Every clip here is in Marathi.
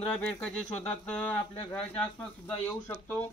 उंदरा बेडकाच्या शोधात आपल्या घराच्या आसपास सुद्धा येऊ शकतो।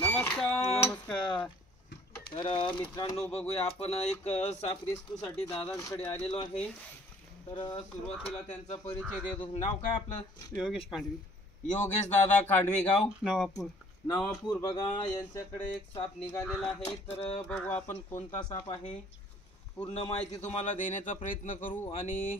नमस्कार। तर मित्रांनो बघूया, आपण एक साप रेस्क्यूसाठी दादांकडे आलेलो आहे। तर सुरुवातीला त्यांचा परिचय देतो। नाव काय आपलं? योगेश खांडवी। योगेश दादा खांडवी, गाव नवापूर। नवापूर। बघा, यांच्याकडे एक साप निघालेला आहे। तर बघू आपण कोणता साप आहे, पूर्ण माहिती तुम्हाला देण्याचा प्रयत्न करू आणि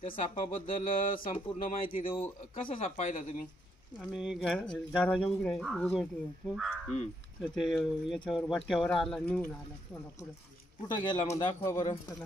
त्या सापाबद्दल संपूर्ण माहिती देऊ। कसा साप पाहिला तुम्ही? आम्ही दरवाजा उघडतो तर ते याच्यावर वाट्यावर आला, निघून आला तोंडा पुढे। कुठं गेला मग, दाखवा बरं त्याला।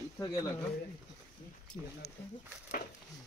इथं गेला का?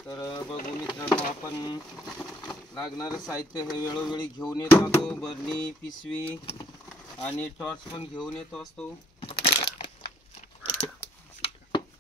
तर बघू मित्रांनो, आपण लागणारं साहित्य हे वेळोवेळी घेऊन येत राहतो। बरणी, पिशवी आणि टॉर्च पण घेऊन येतो असतो।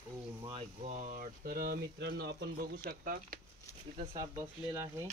Oh my God. तर मित्रांनो, आपण बघू शकता इथं साप बसलेला आहे।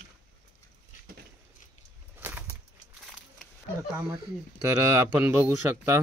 तर आपण बघू शकता,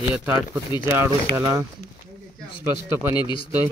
या ताडपत्रीच्या आडोशाला स्पष्टपणे दिसतोय।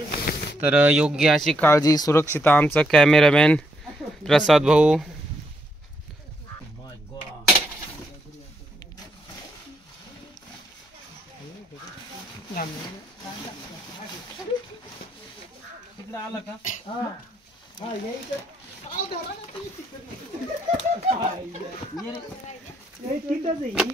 तर योग्य अशी काळजी, सुरक्षितता आमचा कॅमेरामॅन प्रसाद भाऊ। तिकडे आला का?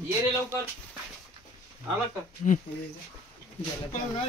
ये रे लवकर, आला का?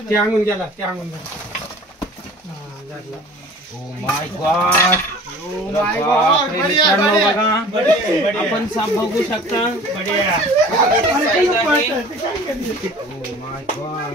ते अंगून गेला, ते अंगून ओ माय गॉड। मित्रांनो बघा, आपण साप बघू शकता। Oh my God.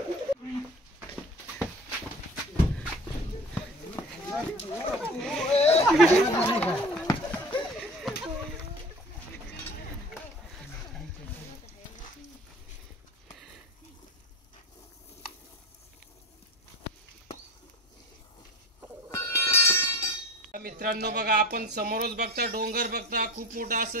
मित्रांनो बघा, आपण समोरच बघता, डोंगर बघता, खूप मोठं असं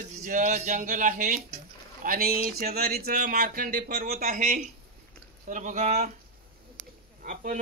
जंगल आहे आणि शेजारीच मार्कंडे पर्वत आहे। तर बघा, आपण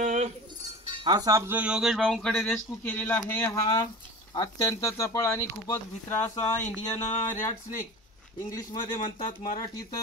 हा साप जो योगेश भाऊंकडे रेस्क्यू केलेला आहे, हा अत्यंत चपळ आणि खूपच भित्रा असा इंडियन रॅट स्नेक, इंग्लिश मध्ये म्हणतात, मराठीत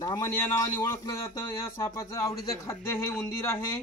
धामण या नावाने ओळखलं जातं। या सापाचं आवडीचं खाद्य हे उंदीर आहे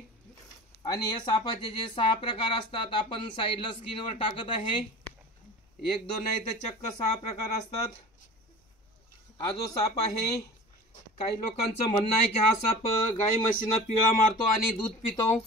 आणि या सापाचे जे 6 प्रकार असतात, आपण साईडला स्क्रीनवर टाकत आहे। 1 2 नाही तर चक्क 6 प्रकार असतात। हा जो साप आहे, काही लोकांचं म्हणणं आहे की हा साप गाई म्हशींना पिळा मारतो आणि दूध पितो,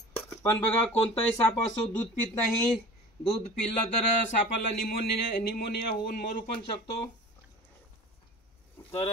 पण बघा, कोणताही साप असो दूध पित नाही। दूध पिला तर सापाला निमोनिया होऊन मरू पण शकतो। तर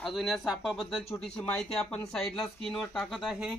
अजून या सापाबद्दल छोटीशी माहिती आपण साईडला स्क्रीनवर टाकत आहे।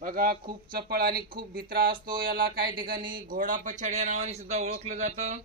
बघा, खूप चपळ आणि खूप भित्रा असतो। याला काही ठिकाणी घोडा पछाड या नावाने सुद्धा ओळखलं जातं।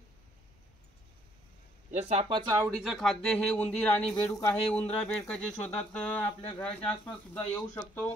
या सापाचं आवडीचं खाद्य हे उंदीर आणि बेडूक आहे। उंदरा बेडकाच्या शोधात आपल्या घराच्या आसपास सुद्धा येऊ शकतो।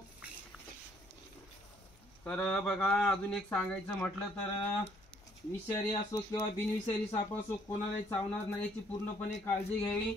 तर बघा, अजून एक सांगायचं म्हटलं तर विषारी असो किंवा बिनविषारी साप असो, कोणालाही चावणार नाही याची पूर्णपणे काळजी घ्यावी।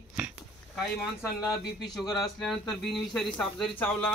काही माणसांना बीपी शुगर असल्यानंतर बिनविषारी साप जरी चावला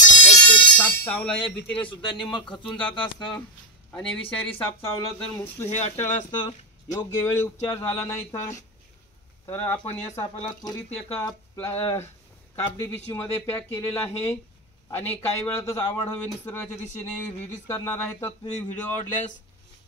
तर साप चावला या भीतीने सुद्धा निम्म खचून जात असतं आणि विषारी साप चावला तर मृत्यू हे अटळ असतं, योग्य वेळी उपचार झाला नाही तर आपण या सापाला त्वरित एका कापडी पिशवीमध्ये पॅक केलेला आहे आणि काही वेळातच आवड हवे निसर्गाच्या दिशेने रिलीज करणार आहे। तर तुम्ही व्हिडिओ आवडल्यास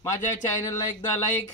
माझ्या चॅनलला एकदा लाईक,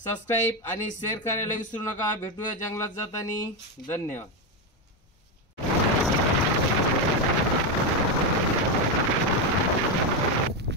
सबस्क्राईब आणि शेअर करायला विसरू नका। भेटूया जंगलात जाताना। धन्यवाद।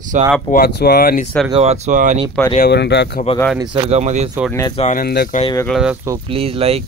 साप वाचवा, निसर्ग वाचवा आणि पर्यावरण राखा। बघा, निसर्गामध्ये सोडण्याचा आनंद काही वेगळाच असतो। Please like